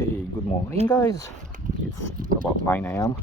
Hey, good morning, guys. It's about 9 a.m.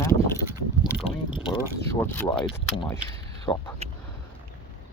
and we're going for a short ride to my shop.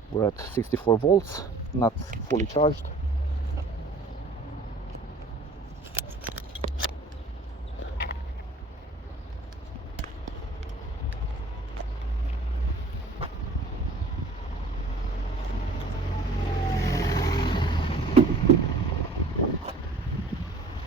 We're at 64 volts, not fully charged.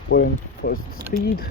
We're in first speed.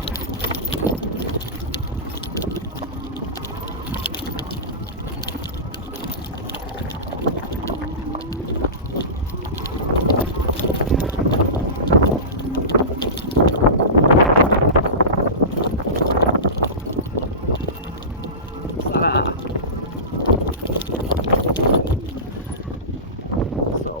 So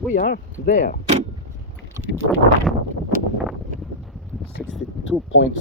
we are there. 62.6.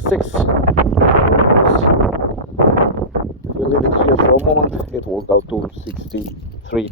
If we leave it here for a moment, it will go to 63.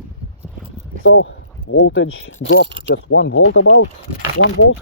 So voltage drop just 1 volt, about 1 volt.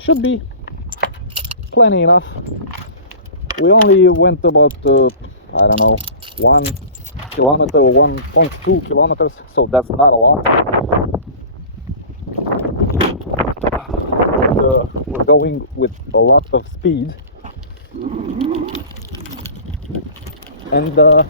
Should be plenty enough. We only went about I don't know, 1 kilometer or 1.2 kilometers, so that's not a lot. But we're going with a lot of speed, And so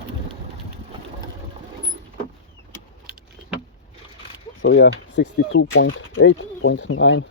yeah, 62.8.9.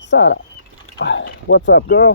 Sarah, what's up, girl?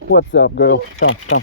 What's up, girl? Come, come.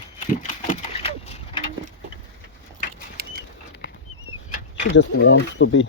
She just wants to be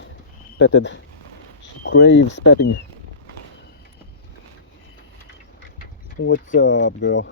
petted. She craves petting. What's up, girl?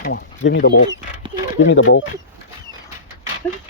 Come on, give me the ball. Give me the ball.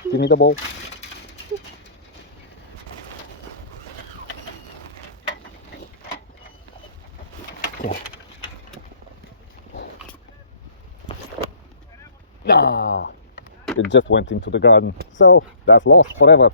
Give me the ball. Yeah. Ah, it just went into the garden, so that's lost forever.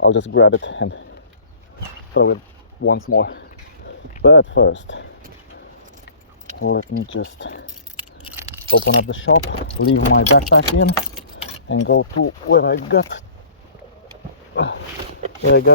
I'll just grab it and throw it once more. But first, let me just open up the shop, leave my backpack in, and go to where I gotta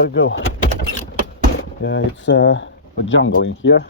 go. Yeah, it's a jungle in here,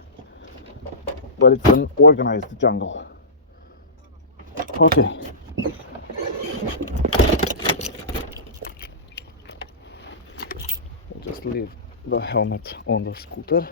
but it's an organized jungle. Okay. I'll just leave the helmet on the scooter.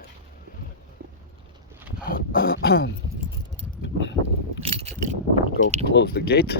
Go close the gate.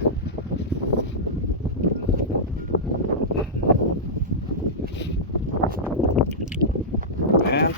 And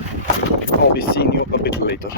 I'll be seeing you a bit later.